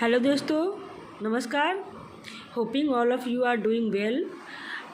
Hello दोस्तों, नमस्कार। Hoping all of you are doing well.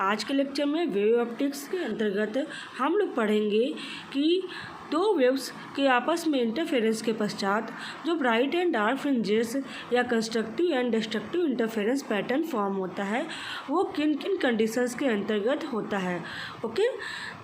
आज के लेक्चर में वेव ऑप्टिक्स के अंतर्गत हम लोग पढ़ेंगे कि दो वेव्स के आपस में इंटरफेरेंस के पश्चात जो ब्राइट एंड डार्क फ्रिंजेस या constructive and destructive interference pattern form होता है वो किन किन कंडीशंस के अंतर्गत होता है। Okay,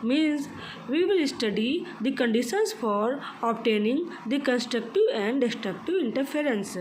means we will study the conditions for obtaining the constructive and destructive interference.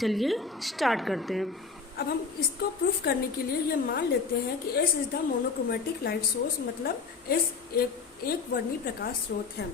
चलिए स्टार्ट करते हैं। अब हम इसको प्रूफ करने के लिए ये मान लेते हैं कि S is the monochromatic light source, मतलब एस एक वर्णीय प्रकाश स्रोत है।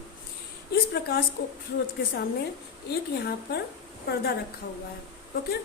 इस प्रकाश को स्रोत के सामने एक यहाँ पर पर्दा रखा हुआ है। ओके,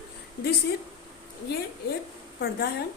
दिस इज ये एक पर्दा है,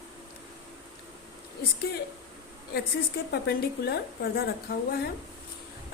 इसके एक्सिस के परपेंडिकुलर पर्दा रखा हुआ है।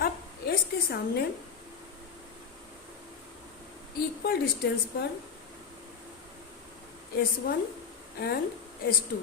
अब एस के सामने इक्वल डिस्टेंस पर S1 एंड S2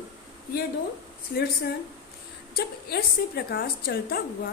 ये दो स्लिट्स हैं। जब S से प्रकाश चलता हुआ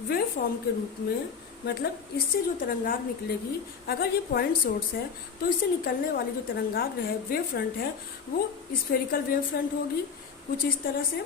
वेव फॉर्म के रूप में, मतलब इससे जो तरंगाग्र निकलेगी, अगर ये पॉइंट सोर्स है तो इससे निकलने वाली जो तरंगाग्र है, वेव फ्रंट है, वो स्फेरिकल वेव फ्रंट होगी कुछ इस तरह से।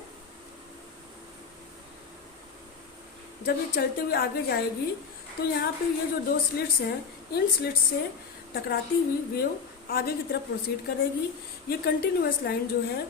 जब ये चलते हुए आगे जाएगी तो यहाँ पे ये जो दो स्लिट्स हैं, इन स्लिट्स से टकराती हुई वेव आगे की तरफ प्रोसीड करेगी। ये कंटिन्यूअस लाइन जो है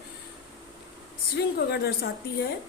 श्रिंक को अगर दर्शाती है,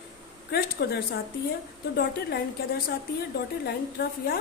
क्रेस्ट को दर्शाती है, तो डॉटेड लाइन क्या दर्शाती है? डॉटेड लाइन ट्रफ या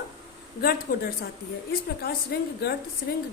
गर्त को दर्शाती है। इस प्रकार श्रिंक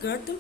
गर्त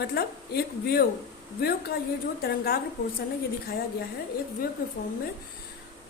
मतलब एक वेव का ये जो तरंगाग्र पोर्शन है ये दिखाया गया है। एक वेव के फॉर्म में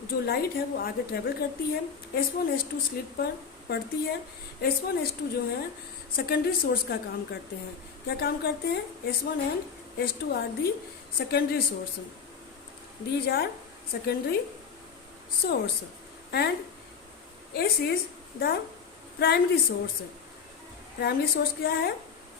जो लाइट है वो आगे ट्रेवल करती है, S1 S2 स्लिट पर पड़ती है। S1 S2 जो है सेकेंडरी सोर्स का काम करते हैं। क्या काम करते हैं? S1 and S2 are the secondary source, these are secondary source, and S is the primary source. Primary source क्या है?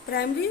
Primary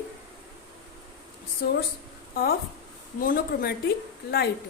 source of monochromatic light.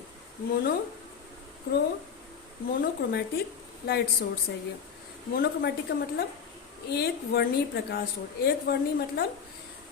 Monochromatic light source है ये। मोनोक्रोमेटिक का मतलब एक वर्णीय प्रकाश स्रोत। एक वर्णीय मतलब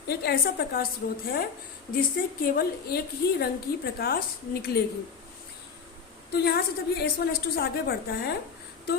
एक ऐसा प्रकाश स्रोत है जिससे केवल एक ही रंग की प्रकाश निकलेगी। तो यहाँ से जब ये S1 S2 से आगे बढ़ता है तो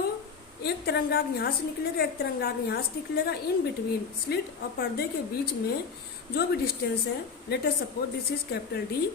एक तरंगाग्र यहाँ से निकलेगा, एक तरंगाग्र यहाँ से निकलेगा। इन बिटवीन स्लिट और पर्दे के बीच में जो भी डिस्टेंस है, let us suppose this is capital D,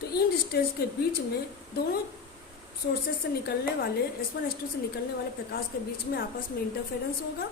तो इन डिस्टेंस के बीच में दोनों सोर्सेज से निकलने वाले S1 S2 से निकलने वाले प्रकाश के बीच में आपस में इंटरफेरेंस होगा,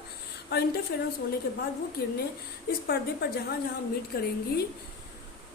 और इंटरफेरेंस होने के बाद वो किरणें इस पर्दे पर जहाँ जहाँ मीट करेंगी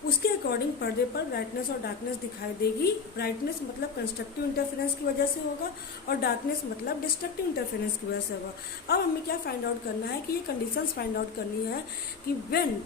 उसके अकॉर्डिंग पर्दे पर ब्राइटनेस और डार्कनेस दिखाई देगी। ब्राइटनेस मतलब कंस्ट्रक्टिव इंटरफेरेंस की वजह से होगा और डार्कनेस मतलब डिस्ट्रक्टिव इंटरफेरेंस की वजह से होगा। अब हमें क्या फाइंड आउट करना है कि ये कंडीशंस फाइंड आउट करनी है कि व्हेन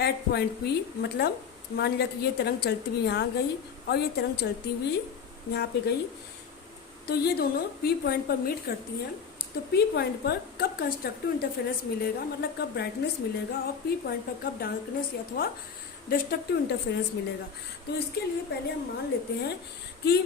एट पॉइंट P, मतलब मान लिया कि ये तरंग चलती हुई यहाँ गई और ये तरंग चलती हुई यहाँ पे गई, तो ये दोनों P पॉइंट पर मीट करती हैं। तो P पॉइंट पर कब कंस्ट्रक्टिव इंटरफेरेंस मिलेगा, मतलब कब ब्राइटनेस मिलेगा, और P पॉइंट पर कब डार्कनेस अथवा डिस्ट्रक्टिव इंटरफेरेंस मिलेगा। तो इसके लिए पहले हम मान लेते हैं कि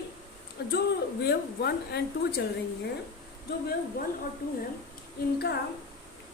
जो वेव 1 एंड 2 चल रही हैं, जो वेव 1 और 2 है, इनका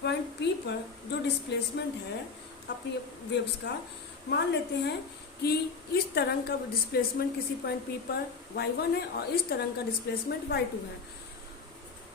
पॉइंट P पर जो डिस्प्लेसमेंट है अपनी वेव्स का, मान लेते हैं कि इस तरंग का डिस्प्लेसमेंट किसी पॉइंट P पर y1 है और इस तरंग का डिस्प्लेसमेंट y2 है,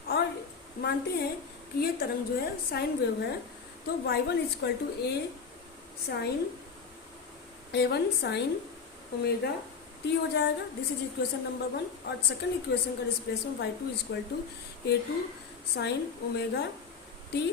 और मानते हैं कि ये तरंग जो है साइन वेव है, तो y1 equal to A1 sine omega t हो जाएगा। This is equation number 1। और सेकंड इक्वेशन का displacement y2 equal to A2 sine omega t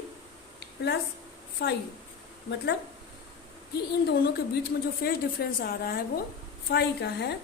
plus phi, मतलब कि इन दोनों के बीच में जो फेज डिफरेंस आ रहा है वो फाई का है,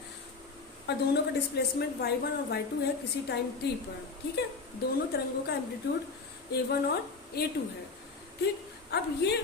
और दोनों का डिस्प्लेसमेंट y1 और y2 है किसी टाइम t पर। ठीक है, दोनों तरंगों का एम्पलीट्यूड A1 और A2 है। ठीक, अब ये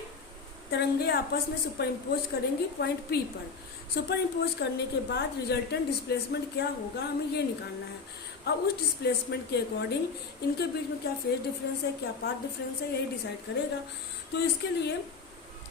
तरंगे आपस में सुपर इम्पोज करेंगी पॉइंट P पर। सुपर इम्पोज करने के बाद रिजल्टेंट डिस्प्लेसमेंट क्या होगा हमें ये निकालना है, और उस डिस्प्लेसमेंट के अकॉर्डिंग इनके बीच में क्या फेज डिफरेंस है, क्या पाथ डिफरेंस है, यही डिसाइड करेगा। तो इसके लिए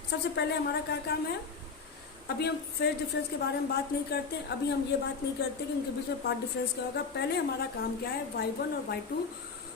सबसे पहले हमारा क्या काम है, अभी हम फेज डिफरेंस के बारे में बात नहीं करते, अभी हम ये बात नहीं करते कि इनके बीच में पाथ डिफरेंस क्या होगा। पहले हमारा काम क्या है, y1 और y2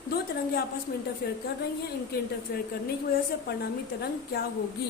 दो तरंगे आपस में इंटरफेयर कर रही हैं, इनके इंटरफेयर करने की वजह से परिणामी तरंग क्या होगी,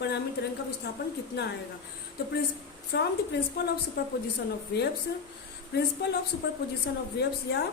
परिणामी तरंग का विस्थापन कितना आएगा। तो from the principle of superposition of waves, principle of superposition of waves या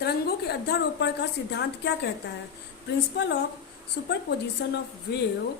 तरंगों के अध्यारोपण का सिद्धांत क्या कहता है। Principle of superposition of wave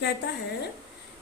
कहता है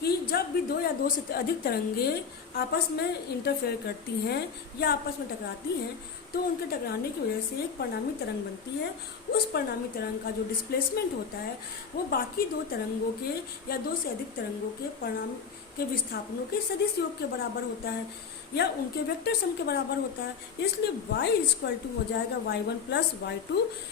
कि जब भी दो या दो से अधिक तरंगे आपस में इंटरफेयर करती हैं या आपस में टकराती हैं, तो उनके टकराने की वजह से एक परिणामी तरंग बनती है। उस परिणामी तरंग का जो डिस्प्लेसमेंट होता है वो बाकी दो तरंगों के या दो से अधिक तरंगों के परिणाम के विस्थापनों के सदिश योग के बराबर होता है या उनके वेक्टर सम के बराबर होता है। इसलिए y इक्वल टू हो जाएगा y1 plus y2,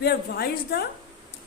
where y is the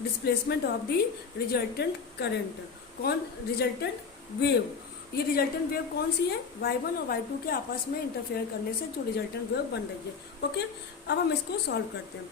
displacement of the resultant current, कौन रिजल्टेंट वेव। ये रिजल्टेंट वेव कौन सी है, y1 और y2 के आपस में इंटरफेयर करने से जो रिजल्टेंट वेव बन रही है। ओके, अब हम इसको सॉल्व करते हैं।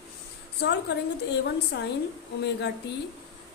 सॉल्व करेंगे तो a1 sine omega t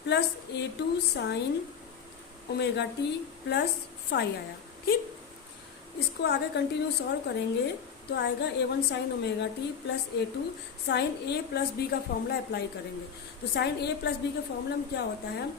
plus a2 sine omega t plus phi आया। ठीक, इसको आगे कंटिन्यू सॉल्व करेंगे तो आएगा a1 sine omega t plus a2 sine a plus b का फॉर्मूला अप्लाई करेंगे। तो साइन a प्लस बी का फॉर्मूला में क्या होता है,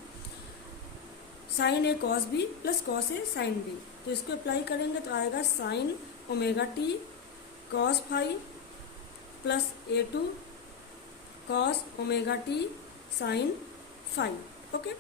sine a cos b plus cos a sine b. तो इसको अप्लाई करेंगे तो आएगा sine omega t cos phi plus a2 cos omega t sine phi. Okay,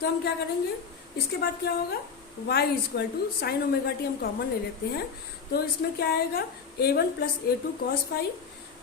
तो हम क्या करेंगे, इसके बाद क्या होगा, y equal to sine omega T हम कॉमन ले लेते हैं। तो इसमें क्या आएगा, a1 plus a2 cos phi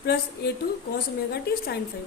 plus a2 cos omega t sine phi.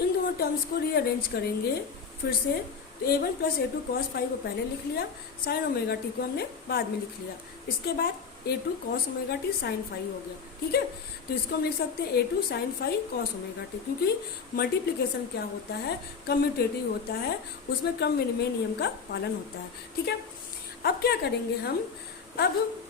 इन दोनों टर्म्स को रीअरेंज करेंगे फिर से। तो a1 plus a2 cos phi को पहले लिख लिया, साइन ओमेगा टी को हमने बाद में लिख लिया। इसके बाद a2 cos omega t sine phi हो गया। ठीक है, तो इसको हम लिख सकते हैं a2 sine phi cos omega t, क्योंकि मल्टीप्लिकेशन क्या होता है, कम्यूटेटिव होता है, उसमें क्रम विनिमय नियम का पालन होता है। ठीक है, अब क्या करेंगे हम, अब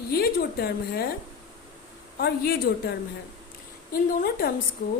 ये जो टर्म है और ये जो टर्म है, इन दोनों टर्म्स को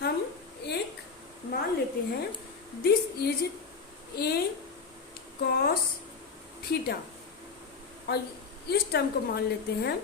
हम एक मान लेते हैं, this is a cos theta, और इस टर्म को मान लेते हैं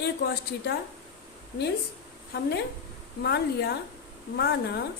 ए कॉस थीटा। मीन्स हमने मान लिया, माना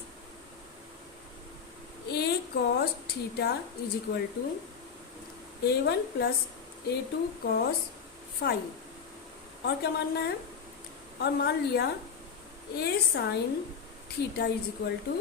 A cos theta is equal to a1 plus a2 cos phi, और क्या मानना है, और मान लिया A sine theta is equal to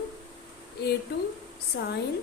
a2 sine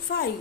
phi.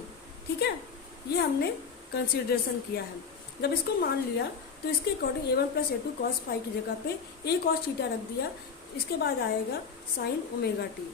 ठीक है, ये हमने कंसिडरेशन किया है। जब इसको मान लिया तो इसके according a1 plus a2 cos phi की जगह पे a कॉस थीटा रख दिया। इसके बाद आएगा sine omega t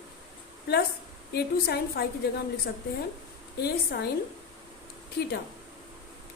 plus a2 sine phi की जगह हम लिख सकते हैं a साइन थीटा,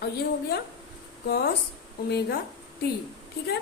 और ये हो गया कॉस ओमेगा टी। ठीक है,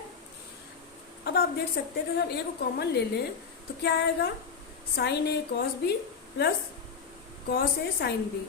अब आप देख सकते हैं कि हम a को कॉमन ले लें तो क्या आएगा, sign a cos b plus cos a sine B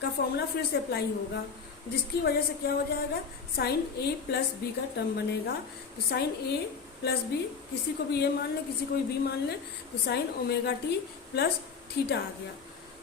का फॉर्मूला फिर से अप्लाई होगा, जिसकी वजह से क्या हो जाएगा, साइन ए प्लस बी का टर्म बनेगा। तो साइन ए प्लस बी, किसी को भी ए मान लें किसी को भी बी मान लें, तो sine omega t plus theta आ गया।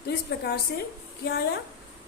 तो इस प्रकार से क्या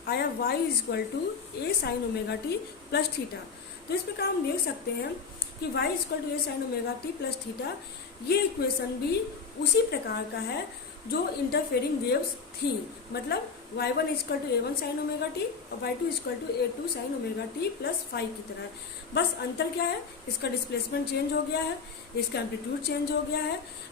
आया y equal to A sine omega t plus theta. तो इस प्रकार हम देख सकते हैं कि y equal to A sine omega t plus theta, ये इक्वेशन भी उसी प्रकार का है जो इंटरफेयरिंग वेव्स थी। मतलब y1 equal to a1 sine omega t और y2 equal to a2 sine omega t plus phi की तरह। बस अंतर क्या है, इसका डिस्प्लेसमेंट चेंज हो गया है, इसका एम्पलीट्यूड चेंज हो गया है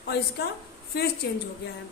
और इसका फेज चेंज हो गया है।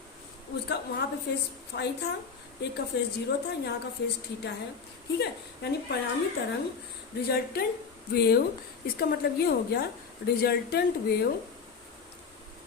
उसका वहाँ पे फेज फाई था, एक का फेज 0 था, यहाँ का फेज थीटा है। ठीक है, यानी परिणामी तरंग रिजल्टेंट वेव, इसका मतलब ये हो गया resultant wave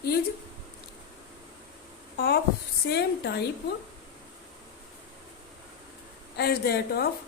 is of same type as that of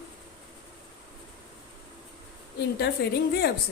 interfering waves.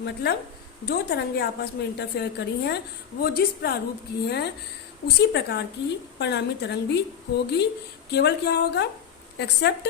मतलब जो तरंगे आपस में इंटरफेयर करी हैं वो जिस प्रारूप की हैं उसी प्रकार की परिणामी तरंग भी होगी। केवल क्या होगा, except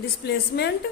displacement,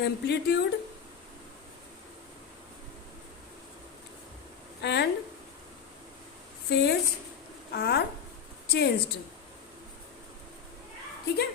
amplitude and phase are changed. ठीक है,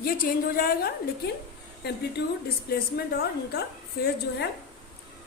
ये चेंज हो जाएगा, लेकिन एम्पलीट्यूड, डिस्प्लेसमेंट और उनका फेज जो है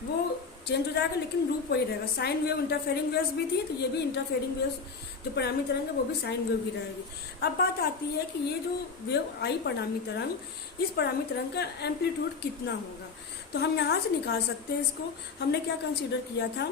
वो चेंज हो जाएगा, लेकिन रूप वही रहेगा। साइन वेव इंटरफेरिंग वेव्स भी थी, तो ये भी इंटरफेरिंग वेव्स जो परिणामी तरंग है वो भी साइन वेव की रहेगी। अब बात आती है कि ये जो वेव आई परिणामी तरंग, इस परिणामी तरंग का एम्पलीट्यूड कितना होगा। तो हम यहाँ से निकाल सकते हैं इसको। हमने क्या कंसीडर किया था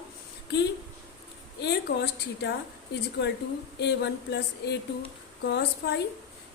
कि A cos theta is equal to A1 plus A2 cos phi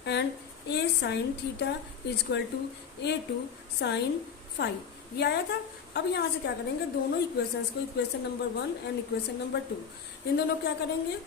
and A sine theta is equal to A2 sine phi, ये आया था। अब यहाँ से क्या करेंगे, दोनों इक्वेशंस को, equation number 1 and equation number 2, इन दोनों क्या करेंगे,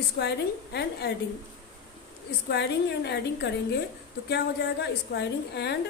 squaring and adding. Squaring and adding करेंगे तो क्या हो जाएगा, स्क्वायरिंग एंड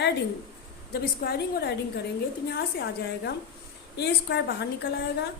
एडिंग। जब स्क्वायरिंग और एडिंग करेंगे तो यहाँ से आ जाएगा ए स्क्वायर बाहर निकल आएगा,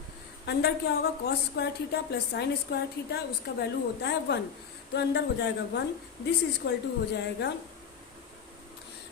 अंदर क्या होगा, cos square theta plus sine square theta, उसका वैल्यू होता है 1, तो अंदर हो जाएगा 1। दिस इज इक्वल टू हो जाएगा,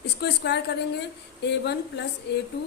इसको स्क्वायर करेंगे A1 plus A2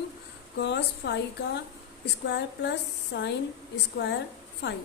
cos phi का square plus sine square phi.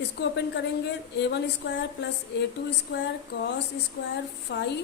इसको ओपन करेंगे A1 square plus A2 square cos square phi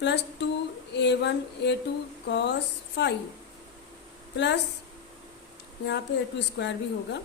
plus 2A1 A2 cos phi plus यहाँ पे A2 स्क्वायर भी होगा,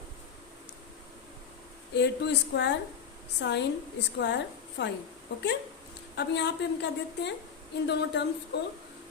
A2 square sine square phi. Okay, अब यहाँ पे हम क्या देखते हैं, इन दोनों टर्म्स को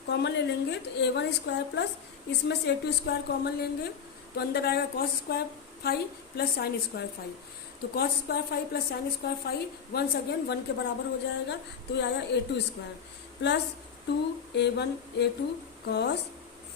कॉमन ले लेंगे तो A1 स्क्वायर प्लस इसमें से A2 स्क्वायर कॉमन लेंगे तो अंदर आएगा cos square phi plus sine square phi. तो cos square phi plus sine square phi once again 1 के बराबर हो जाएगा, तो ये आया A2 square plus 2A1 A2 cos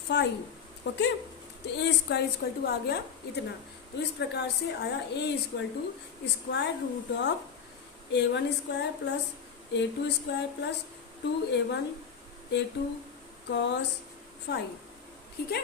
phi. Okay, तो ए स्क्वायर इक्वल टू आ गया इतना। तो इस प्रकार से आया A equal to square root of A1 square plus A2 square plus 2A1 A2 cos phi. ठीक है,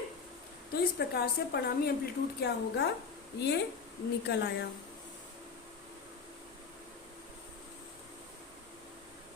तो इस प्रकार से परिणामी एम्पलीट्यूड क्या होगा, ये निकल आया।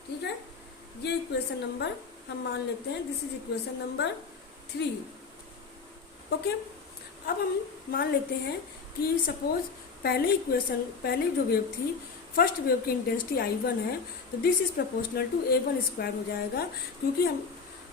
ठीक है, ये इक्वेशन नंबर हम मान लेते हैं, this is equation number 3। Okay, अब हम मान लेते हैं कि सपोज पहली जो वेव थी, फर्स्ट वेव की इंटेंसिटी I1 है, तो this is proportional to A1 square हो जाएगा, क्योंकि हम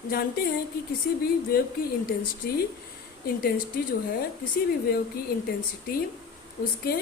जानते हैं कि किसी भी वेव की इंटेंसिटी जो है, किसी भी वेव की इंटेंसिटी उसके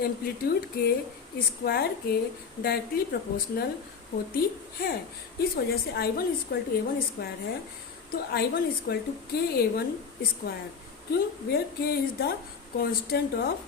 एम्पलीट्यूड के स्क्वायर के डायरेक्टली प्रोपोर्शनल होती है। इस वजह से I1 equal to A1 square है, तो I1 equal to KA1 square, क्यों, where K is the constant of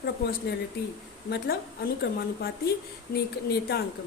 proportionality, मतलब अनुक्रमानुपाती नेतांक।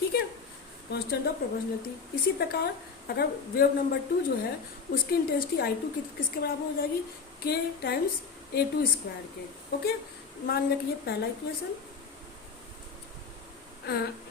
ठीक है, कांस्टेंट ऑफ प्रोपोर्शनैलिटी। इसी प्रकार अगर वेव नंबर 2 जो है उसकी इंटेंसिटी I2 किसके बराबर हो जाएगी, K टाइम्स A2 स्क्वायर के। ओके, मान लें कि ये पहला इक्वेशन,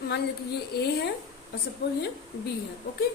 मान लें कि ये A है और सपोज ये B है। ओके,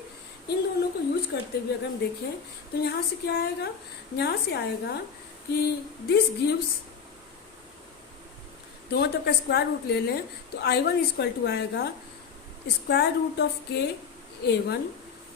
इन दोनों को यूज करते हुए अगर हम देखें तो यहाँ से क्या आएगा, यहाँ से आएगा कि दिस गिव्स, दोनों तरफ का स्क्वायर रूट ले लें तो I1 इक्वल टू आएगा square root of K A1,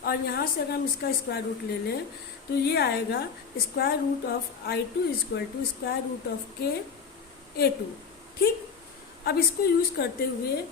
और यहाँ से अगर हम इसका स्क्वायर रूट ले लें तो ये आएगा square root of I2 equal to square root of K A2। ठीक, अब इसको यूज करते हुए,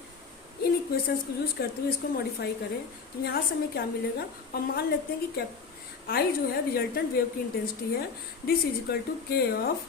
इन इक्वेशंस को यूज करते हुए इसको मॉडिफाई करें तो यहाँ से हमें क्या मिलेगा, और मान लेते हैं कि I जो है रिजल्टेंट वेव की इंटेंसिटी है, this is equal to K of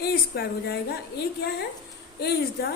A square हो जाएगा। A क्या है, A is the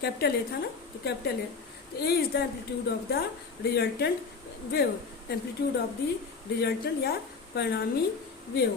capital A था ना, तो कैपिटल A, तो A is the amplitude of the resultant wave, amplitude of the resultant या परिणामी वेव।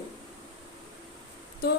तो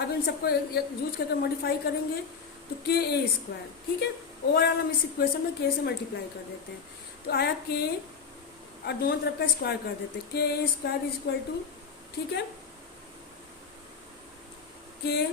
अब इन सबको यूज करके मॉडिफाई करेंगे तो KA स्क्वायर। ठीक है, ओवरऑल हम इस इक्वेशन में K से मल्टीप्लाई कर देते हैं, तो आया K और दोनों तरफ का स्क्वायर कर देते हैं, KA square is equal to, ठीक है, K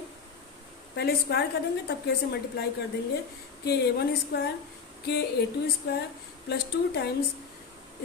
पहले स्क्वायर करेंगे तब K से मल्टीप्लाई कर देंगे, KA1 square KA2 square plus 2 times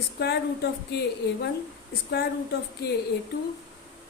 square root of KA1 square root of KA2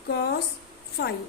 cos phi.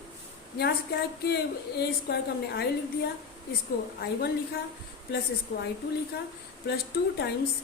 यहाँ से क्या है, KA स्क्वायर का हमने I लिख दिया, इसको I1 लिखा प्लस इसको I2 लिखा plus 2 times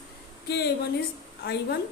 KA1 is I1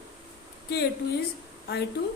KA2 is I2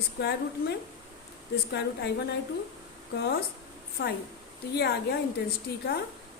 square root में, तो square root I1 I2 cos five. तो ये आ गया इंटेंसिटी का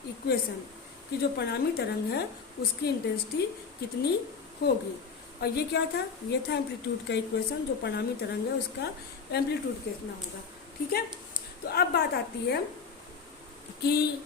इक्वेशन। कि जो परिणामी तरंग है उसकी इंटेंसिटी कितनी होगी। और ये क्या था, ये था एम्पलीट्यूड का इक्वेशन, जो परिणामी तरंग है उसका एम्पलीट्यूड कितना होगा। ठीक है, तो अब बात आती है कि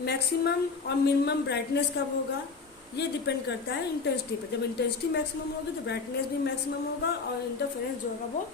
मैक्सिमम और मिनिमम ब्राइटनेस कब होगा। ये डिपेंड करता है इंटेंसिटी पर। जब इंटेंसिटी मैक्सिमम होगी तो ब्राइटनेस भी मैक्सिमम होगा और इंटरफेरेंस जो होगा वो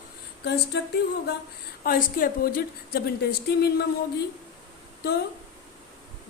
कंस्ट्रक्टिव होगा। और इसके अपोजिट जब इंटेंसिटी मिनिमम होगी तो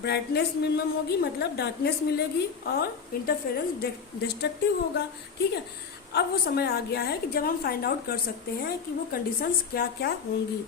ब्राइटनेस मिनिमम होगी, मतलब डार्कनेस मिलेगी और इंटरफेरेंस डिस्ट्रक्टिव होगा। ठीक है, अब वो समय आ गया है कि जब हम फाइंड आउट कर सकते हैं कि वो कंडीशंस क्या क्या होंगी।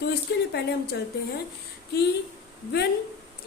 तो इसके लिए पहले हम चलते हैं कि व्हेन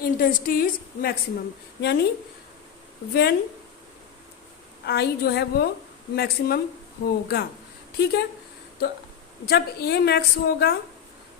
इंटेंसिटी इज मैक्सिमम, यानी व्हेन आई जो है वो मैक्सिमम होगा। ठीक है, तो जब ए मैक्स होगा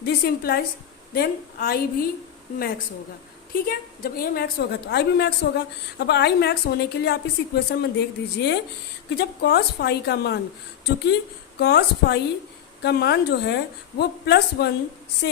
दिस इम्प्लाइज देन आई भी मैक्स होगा। ठीक है, जब ए मैक्स होगा तो आई भी मैक्स होगा। अब आई मैक्स होने के लिए आप इस इक्वेशन में देख दीजिए कि जब कॉस फाई का मान, चूंकि कॉस फाई का मान जो है वो +1 से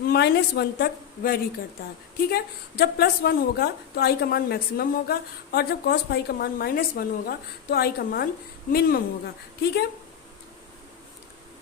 -1 तक वेरी करता है। ठीक है, जब +1 होगा तो आई का मान मैक्सिमम होगा और जब कॉस फाई का मान -1 होगा तो आई का मान मिनिमम होगा। ठीक है,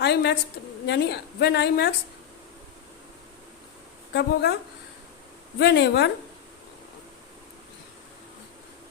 आई मैक्स यानी व्हेन आई मैक्स कब होगा, whenever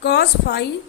cos phi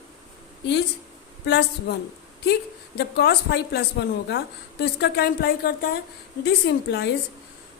is +1। ठीक, जब कॉस फाई +1 होगा तो इसका क्या इम्प्लाई करता है, this implies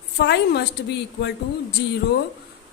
phi must be equal to 0,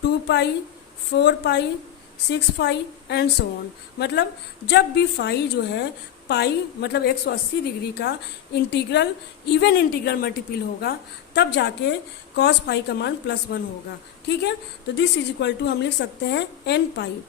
2 pi, 4 pi, 6 pi and so on. मतलब जब भी फाई जो है पाई मतलब 180 डिग्री का इंटीग्रल इवन इंटीग्रल मल्टीपल होगा तब जाके कॉस फाई का मान +1 होगा। ठीक है, तो दिस इज इक्वल टू हम लिख सकते हैं n पाई,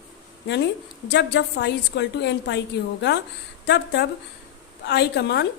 यानी जब जब phi is equal to n pi की होगा तब तब आई का मान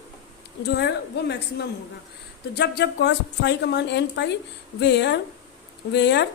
जो है वो मैक्सिमम होगा। तो जब जब कॉस फाई का मान n pi where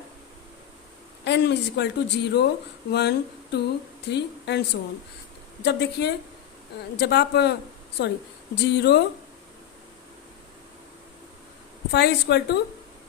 n is equal to 0, 1, 2, 3 and so on. जब देखिए जब आप 0 phi is equal to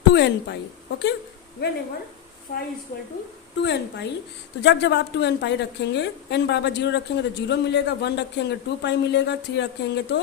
2n pi, okay, whenever phi is equal to 2n pi, तो जब जब आप 2n पाई रखेंगे, n बराबर 0 रखेंगे तो 0 मिलेगा, 1 रखेंगे 2 पाई मिलेगा, 3 रखेंगे तो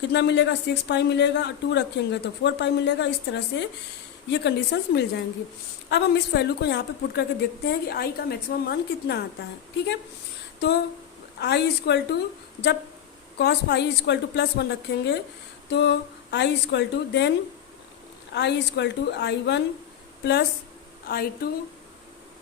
कितना मिलेगा 6 पाई मिलेगा, 2 रखेंगे तो 4 पाई मिलेगा। इस तरह से ये कंडीशंस मिल जाएंगी। अब हम इस वैल्यू को यहाँ पे पुट करके देखते हैं कि आई का मैक्सिमम मान कितना आता है। ठीक है, तो आई इज इक्वल टू जब cos phi is equal to +1 रखेंगे तो I is equal to then I is equal to I1 plus I2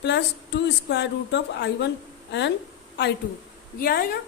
plus 2 square root of I1 and I2, ये आएगा।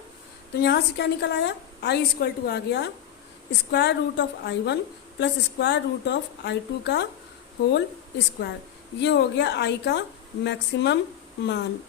तो यहाँ से क्या निकल आया, आई इज इक्वल टू आ गया square root of I1 plus square root of I2 का होल स्क्वायर, ये हो गया आई का मैक्सिमम मान।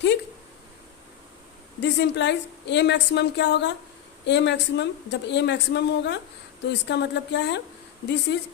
ठीक, दिस इम्प्लाइज ए मैक्सिमम क्या होगा, ए मैक्सिमम जब ए मैक्सिमम होगा तो इसका मतलब क्या है, दिस इज,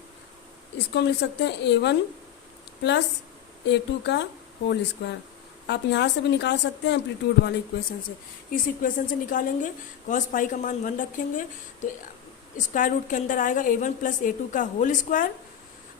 इसको हम लिख सकते हैं A1 प्लस A2 का होल स्क्वायर। आप यहाँ से भी निकाल सकते हैं एम्पलीट्यूड वाले इक्वेशन से। इस इक्वेशन से निकालेंगे, कॉस पाई का मान 1 रखेंगे तो स्क्वायर रूट के अंदर आएगा A1 प्लस A2 का होल स्क्वायर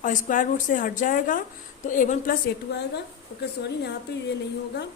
और स्क्वायर रूट से हट जाएगा तो A1 प्लस A2 आएगा। ओके सॉरी, यहाँ पे ये नहीं होगा,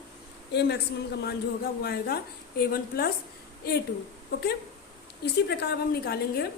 ए मैक्सिमम का मान जो होगा वो आएगा A1 प्लस A2। ओके, इसी प्रकार हम निकालेंगे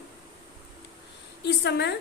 इस समय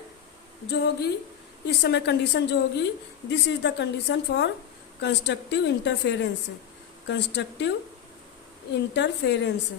जो होगी, इस समय कंडीशन जो होगी, this is the condition for constructive interference. Constructive interference,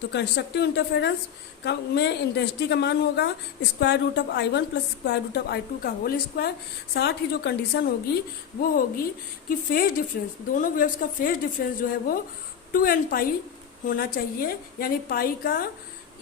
तो कंस्ट्रक्टिव इंटरफेरेंस का में इंटेंसिटी का मान होगा square root of I1 plus square root of I2 का होल स्क्वायर। साथ ही जो कंडीशन होगी वो होगी कि फेज डिफरेंस, दोनों वेव्स का फेज डिफरेंस जो है वो 2n पाई होना चाहिए, यानी पाई का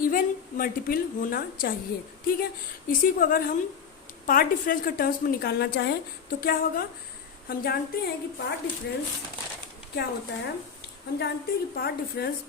इवन मल्टीपल होना चाहिए। ठीक है, इसी को अगर हम पार्ट डिफरेंस के टर्म्स में निकालना चाहें तो क्या होगा, हम जानते हैं कि पार्ट डिफरेंस क्या होता है, हम जानते हैं कि पार्ट डिफरेंस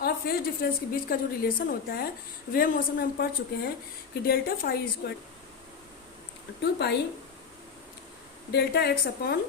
और फेज डिफरेंस के बीच का जो रिलेशन होता है वेव मोशन में हम पढ़ चुके हैं कि delta phi is equal 2 pi delta x upon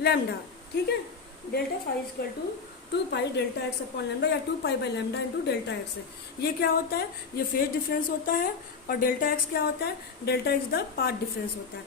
lambda. ठीक है, delta phi is equal to 2 pi delta x upon lambda या 2 pi by lambda into delta x. ये क्या होता है, ये फेज डिफरेंस होता है और डेल्टा एक्स क्या होता है, delta x the path difference होता है।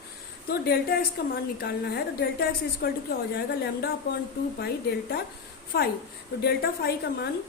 तो डेल्टा एक्स का मान निकालना है, तो डेल्टा एक्स इक्वल टू क्या हो जाएगा, lambda upon 2 pi delta phi. तो डेल्टा फाई का मान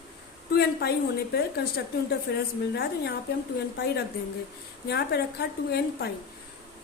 2n पाई होने पे कंस्ट्रक्टिव इंटरफेरेंस मिल रहा है, तो यहाँ पे हम 2n पाई रख देंगे। यहाँ पे रखा 2n पाई,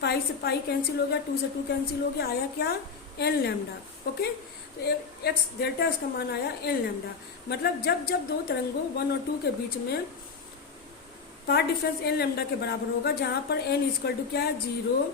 पाई से पाई कैंसिल हो गया, 2 से 2 कैंसिल हो गया, आया क्या, n लैम्डा। ओके, तो एक्स डेल्टा एक्स का मान आया n लैम्डा। मतलब जब जब दो तरंगों 1 और 2 के बीच में पाथ डिफरेंस n लैम्डा के बराबर होगा, जहाँ पर n इक्वल टू क्या है, 0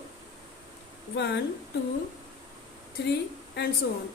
1 2 3 एंड सो ऑन।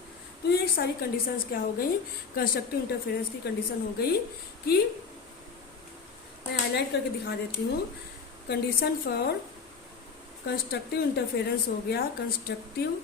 तो ये सारी कंडीशंस क्या हो गई, कंस्ट्रक्टिव इंटरफेरेंस की कंडीशन हो गई, कि मैं हाईलाइट करके दिखा देती हूँ। कंडीशन फॉर कंस्ट्रक्टिव इंटरफेरेंस हो गया, कंस्ट्रक्टिव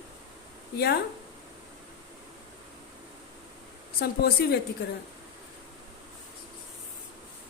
या संपोषी व्यतिकरण।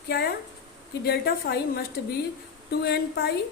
क्या है कि delta phi must be 2n pi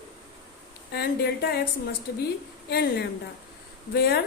and delta x must be n lambda, where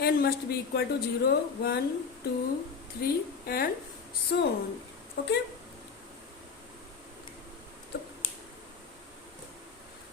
n must be equal to 0 1 2 3 and so on. Okay, तो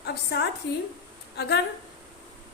अब साथ ही अगर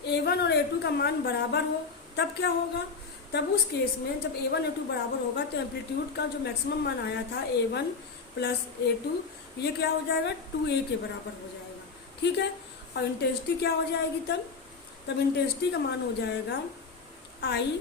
a1 और a2 का मान बराबर हो तब क्या होगा, तब उस केस में जब a1 a2 बराबर होगा तो एम्पलीट्यूड का जो मैक्सिमम मान आया था a1 प्लस a2, ये क्या हो जाएगा, 2a के बराबर हो जाएगा। ठीक है, और इंटेंसिटी क्या हो जाएगी, तब इंटेंसिटी का मान हो जाएगा आई,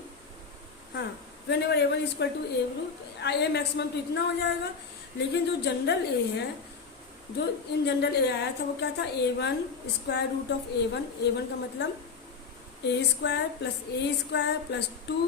हाँ, whenever a1 equal to a maximum तो इतना हो जाएगा। लेकिन जो जनरल ए है, जो इन जनरल ए आया था वो क्या था, a1 square root of a1 का मतलब a square plus 2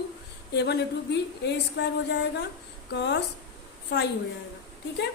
a1 a2 भी a स्क्वायर हो जाएगा, cos फाई हो जाएगा। ठीक है,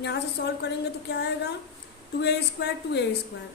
यहाँ से सॉल्व करेंगे तो क्या आएगा, 2a स्क्वायर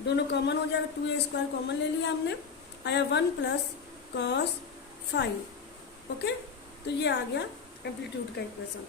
दोनों कॉमन हो जाएगा, 2a स्क्वायर कॉमन ले लिया हमने, आया 1 प्लस कॉस फाइव। ओके, तो ये आ गया एम्पलीट्यूड का इक्वेशन।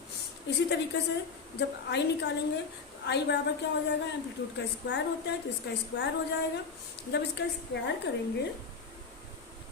इसी तरीके से जब आई निकालेंगे तो आई बराबर क्या हो जाएगा, एम्पलीट्यूड का स्क्वायर होता है तो इसका स्क्वायर हो जाएगा। जब इसका स्क्वायर करेंगे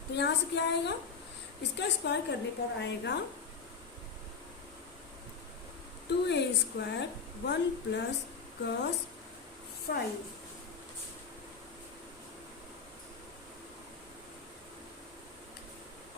तो यहाँ से क्या आएगा, इसका स्क्वायर करने पर आएगा 2a square 1 plus cos five.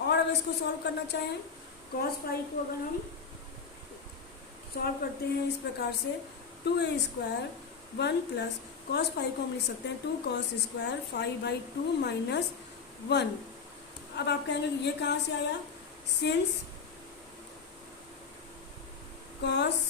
और अगर इसको सॉल्व करना चाहें, कॉस फाइव को अगर हम सॉल्व करते हैं इस प्रकार से, 2a square 1 plus cos five को हम लिख सकते हैं 2 कॉस स्क्वायर 5/2 माइनस 1। अब आप कहेंगे कि ये कहाँ से आया, since cos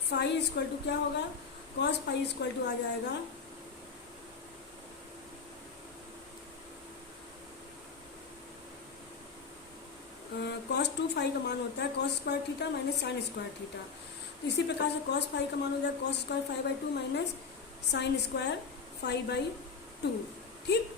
phi equal to क्या होगा, कॉस फाइव इक्वल टू आ जाएगा कॉस 2 फाइव का मान होता है cos square theta minus sine square theta. तो इसी प्रकार से कॉस फाइव का मान हो जाएगा cos square 5/2 minus sine square 5/2। ठीक,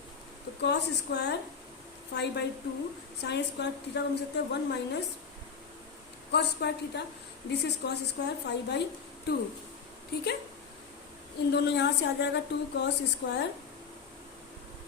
तो cos square 5/2 sign square theta बन सकते हैं 1 minus cos square theta, this is cos square 5/2। ठीक है, इन दोनों यहाँ से आ जाएगा 2 कॉस स्क्वायर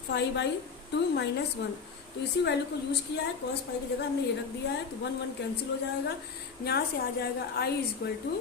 5/2 माइनस 1। तो इसी वैल्यू को यूज किया है, कॉस फाइव की जगह हमने ये रख दिया है, तो 1 1 कैंसिल हो जाएगा। यहाँ से आ जाएगा I equal to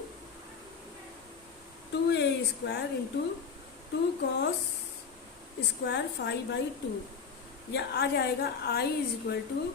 2a square into 2 cos square 5/2, या आ जाएगा I equal to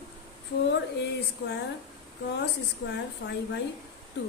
4a square cos square 5/2।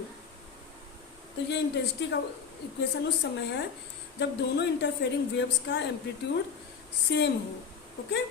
तो ये इंटेंसिटी का इक्वेशन उस समय है जब दोनों इंटरफेयरिंग वेव्स का एम्पलीट्यूड सेम हो। ओके,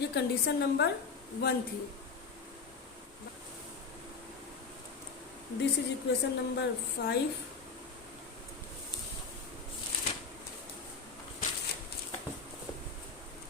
ये कंडीशन नंबर 1 थी। This is equation number 5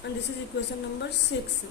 and this is equation number 6।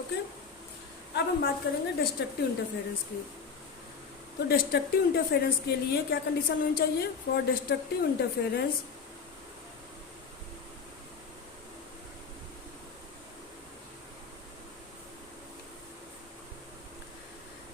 Okay, अब हम बात करेंगे डिस्ट्रक्टिव इंटरफेरेंस की। तो डिस्ट्रक्टिव इंटरफेरेंस के लिए क्या कंडीशन होनी चाहिए, for destructive interference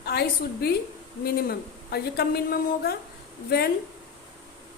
I should be minimum. और ये कब मिनिमम होगा, when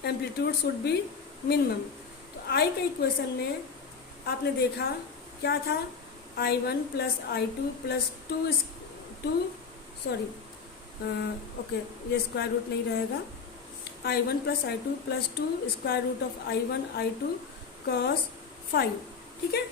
amplitude should be minimum. तो आई के इक्वेशन में आपने देखा क्या था, I1 plus I2 plus 2 sorry okay, ये स्क्वायर रूट नहीं रहेगा, I1 plus I2 plus 2 square root of I1 I2 cos phi. ठीक है,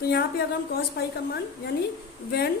तो यहाँ पे अगर हम कॉस फाई का मान यानी when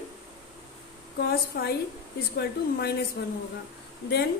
cos phi equal to -1 होगा, then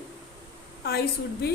I should be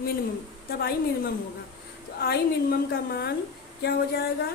minimum, तब आई मिनिमम होगा। तो आई मिनिमम का मान क्या हो जाएगा,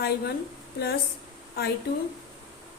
I1 plus I2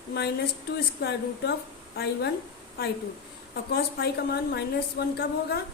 minus 2 square root of I1 I2। और कॉस फाई का मान -1 कब होगा,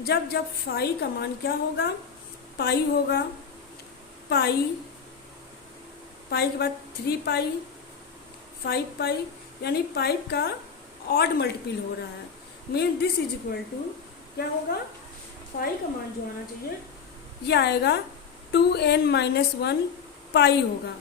जब जब फाई का मान क्या होगा, पाई होगा, पाई पाई के बाद 3 पाई 5 पाई, यानी पाई का ऑड मल्टीपल हो रहा है। Mean this is equal to क्या होगा, पाई का मान जो आना चाहिए ये आएगा 2n-1 पाई होगा,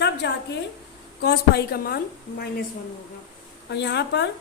तब जाके कॉस पाई का मान -1 होगा। और यहाँ पर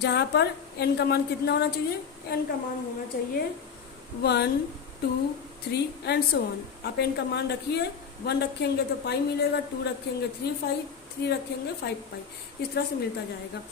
जहाँ पर n का मान कितना होना चाहिए, n का मान होना चाहिए 1 2 3 एंड सो ऑन। आप n का मान रखिए, 1 रखेंगे तो पाई मिलेगा, 2 रखेंगे 3 रखेंगे 5 पाई, इस तरह से मिलता जाएगा।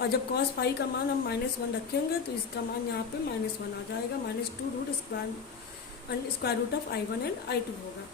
और जब कॉस फाई का मान हम -1 रखेंगे तो इसका मान यहाँ पे -1 आ जाएगा, -2 root square root of I1 and I2 होगा।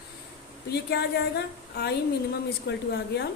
तो ये क्या आ जाएगा, आई मिनिमम इक्वल टू आ गया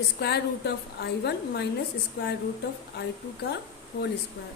square root of I1 minus square root of I2 का होल स्क्वायर।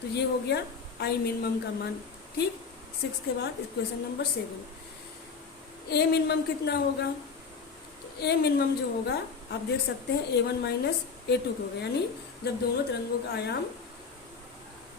तो ये हो गया आई मिनिमम का मान। ठीक, 6 के बाद इक्वेशन नंबर 7, ए मिनिमम कितना होगा, तो ए मिनिमम जो होगा आप देख सकते हैं A1 माइनस A2 को होगा, यानी जब दोनों तरंगों का आयाम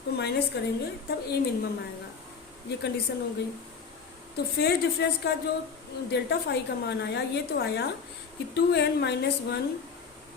को माइनस करेंगे तब ए मिनिमम आएगा, ये कंडीशन हो गई। तो फेज डिफरेंस का जो डेल्टा फाई का मान आया, ये तो आया कि 2n-1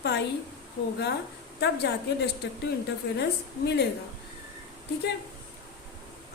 पाई होगा, तब जाके डिस्ट्रक्टिव इंटरफेरेंस मिलेगा। ठीक है,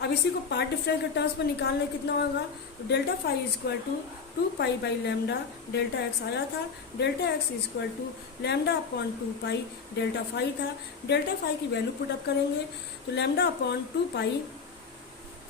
अब इसी को पार्ट डिफरेंस के टर्म्स में निकालने कितना होगा, तो delta phi equal to 2 pi by lambda delta x आया था, delta x equal to lambda upon 2 pi delta phi था। डेल्टा फाई की वैल्यू पुटअप करेंगे तो lambda upon 2 pi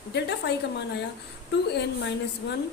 delta phi का मान आया 2n-1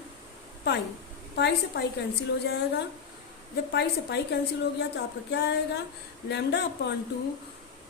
पाई। पाई से पाई कैंसिल हो जाएगा, जब पाई से पाई कैंसिल हो गया तो आपका क्या आएगा, लैम्डा अपॉन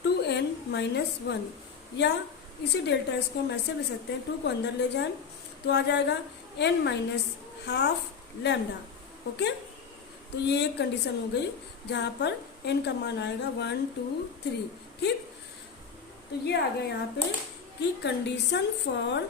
2n-1, या इसी डेल्टा एक्स को हम ऐसे ले सकते हैं, 2 को अंदर ले जाएं तो आ जाएगा n-12 लैम्डा। ओके, तो ये एक कंडीशन हो गई जहाँ पर n का मान आएगा 1 2 3। ठीक, तो ये आ गया यहाँ पे कि कंडीशन फॉर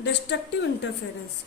डिस्ट्रक्टिव इंटरफेरेंस।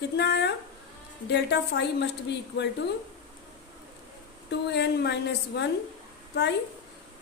कितना आया, delta phi must be equal to 2n-1 pi,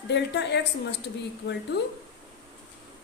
delta x must be equal to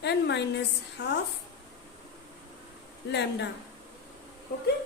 n-12 lambda. Okay,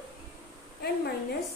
n-12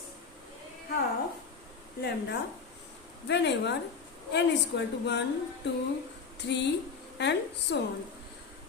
lambda whenever n is equal to 1 2 3 and so on।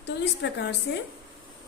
तो इस प्रकार से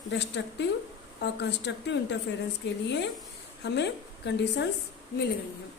destructive और constructive interference के लिए हमें कंडीशंस मिल गई हैं।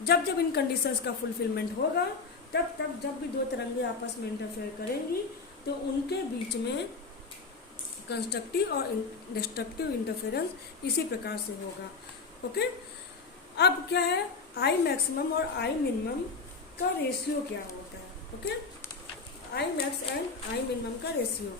जब जब इन कंडीशंस का फुलफिलमेंट होगा तब तब जब भी दो तरंगे आपस में इंटरफेयर करेंगी तो उनके बीच में कंस्ट्रक्टिव और डिस्ट्रक्टिव इंटरफेरेंस इसी प्रकार से होगा। ओके, अब क्या है, आई मैक्सिमम और आई मिनिमम का रेशियो क्या होता है। Okay, I max and I minimum का रेशियो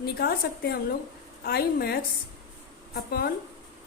निकाल सकते हैं हम लोग, आई मैक्स अपॉन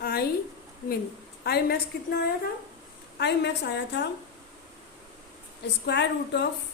आई मिन। आई मैक्स कितना आया था, आई मैक्स आया था square root of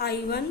I1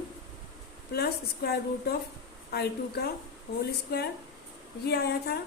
plus square root of I2 का होल स्क्वायर, ये आया था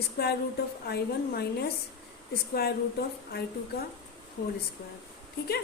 square root of I1 minus square root of I2 का होल स्क्वायर। ठीक है,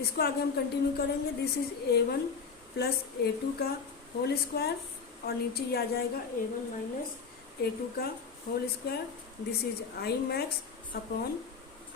इसको आगे हम कंटिन्यू करेंगे। This is A1 plus A2 का होल स्क्वायर और नीचे ये आ जाएगा A1 माइनस A2 का whole square. This is I max upon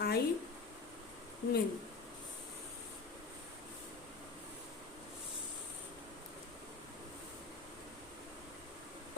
I min.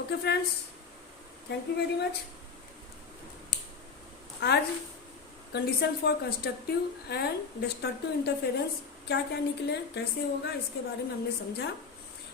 Okay friends, thank you very much. आज condition for constructive and destructive interference क्या क्या निकले, कैसे होगा, इसके बारे में हमने समझा।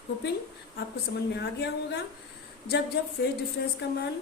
होपिंग आपको समझ में आ गया होगा। जब जब फेज डिफरेंस का मान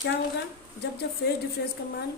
क्या होगा, जब जब फेज डिफरेंस का मान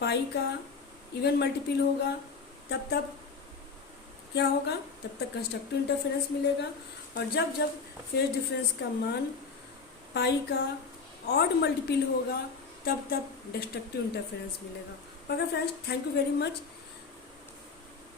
पाई का इवन मल्टीपल होगा तब क्या होगा, तब तक कंस्ट्रक्टिव इंटरफेरेंस मिलेगा। और जब जब फेज डिफरेंस का मान पाई का ऑड मल्टीपल होगा तब डिस्ट्रक्टिव इंटरफेरेंस मिलेगा। Okay friends, thank you very much,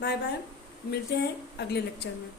bye bye, मिलते हैं अगले लेक्चर में।